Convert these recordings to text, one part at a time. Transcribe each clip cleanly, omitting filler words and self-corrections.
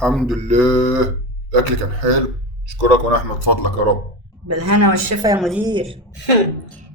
الحمد لله. الأكل كان حلو. أشكرك ونحمد فضلك يا رب. بالهنا والشفا يا مدير.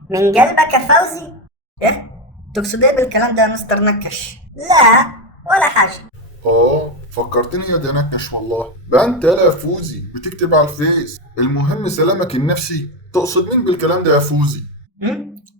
من قلبك يا فوزي؟ ايه تقصد ايه بالكلام ده يا مستر نكش؟ لا، ولا حاجة. فكرتني يا دنكش والله. بقى أنت يا فوزي بتكتب على الفيس المهم سلامك النفسي؟ تقصد مين بالكلام ده يا فوزي؟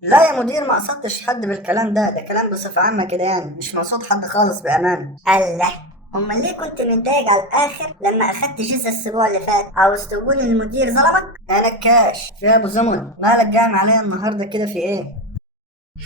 لا يا مدير، ما قصدتش حد بالكلام ده كلام بصفة عامة كده، يعني مش مقصود حد خالص بأمانة. الله، امال ليه كنت متضايق على الاخر لما اخدت جزء الاسبوع اللي فات؟ عاوز تقول ان المدير ظلمك؟ يا نكاش في ابو زمن، مالك جاي عليا النهارده كده في ايه؟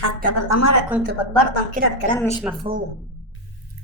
حتى بالامارة كنت بتبرطم كده بكلام مش مفهوم.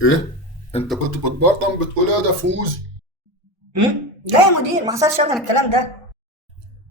إيه؟ أنت كنت بتبرطم بتقول يا ده فوزي؟ لا يا مدير، ما حصلش ابدا الكلام ده.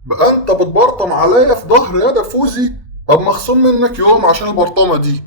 بقى أنت بتبرطم عليا في ظهر يا ده فوزي؟ طب مخصوم منك يوم عشان البرطمة دي.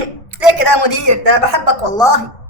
ليه كده يا مدير؟ ده انا بحبك والله.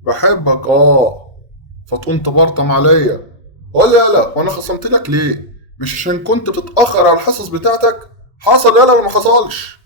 بحبك فتقوم تبرطم عليا؟ ولا لا، وانا خصمت لك ليه؟ مش عشان كنت بتتأخر على الحصص بتاعتك؟ حصل يالا ولا ما حصلش؟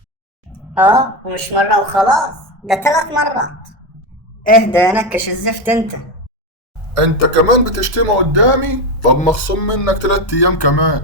ومش مرة وخلاص، ده 3 مرات. اهدى يا نكش الزفت انت. انت كمان بتشتمه قدامي؟ طب مخصوم منك 3 ايام كمان.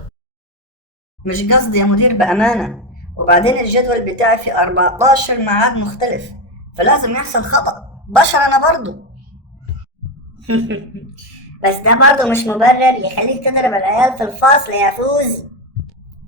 مش قصدي يا مدير بأمانة، وبعدين الجدول بتاعي في 14 ميعاد مختلف، فلازم يحصل خطأ، بشر أنا برضو. بس ده برضه مش مبرر يخليك تضرب العيال في الفصل يا فوزي.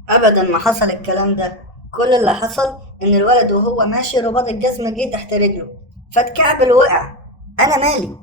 أبدا ما حصل الكلام ده. كل اللي حصل إن الولد وهو ماشي رباط الجزمة جه تحت رجله فاتكعبل وقع. أنا مالي؟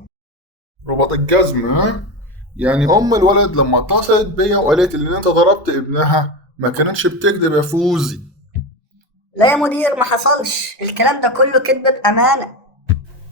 رباط الجزمة ها؟ يعني ام الولد لما اتصلت بيا وقالت ان انت ضربت ابنها ما كانتش بتكذب يا فوزي؟ لا يا مدير، ما حصلش الكلام ده كله كذب بأمانة.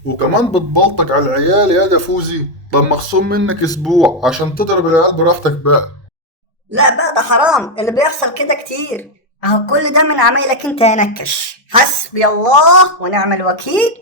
وكمان بتبلطج على العيال يا ده فوزي؟ طب مخصوم منك اسبوع عشان تضرب العيال براحتك بقى. لا بقى، ده حرام اللي بيحصل كده كتير. اهو كل ده من عمايلك انت يا نكش. حسبي الله ونعم الوكيل.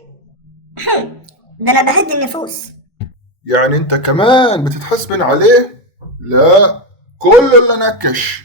ده انا بهدي النفوس. يعني انت كمان بتتحسبن عليه؟ لا، كل اللي نكش.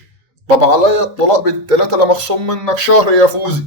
طب عليا الطلاق بالتلاتة اللي مخصوم منك شهر يا فوزي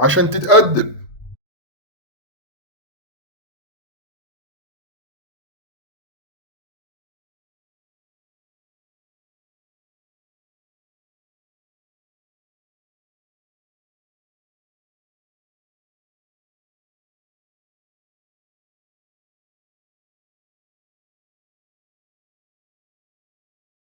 عشان تتقدم.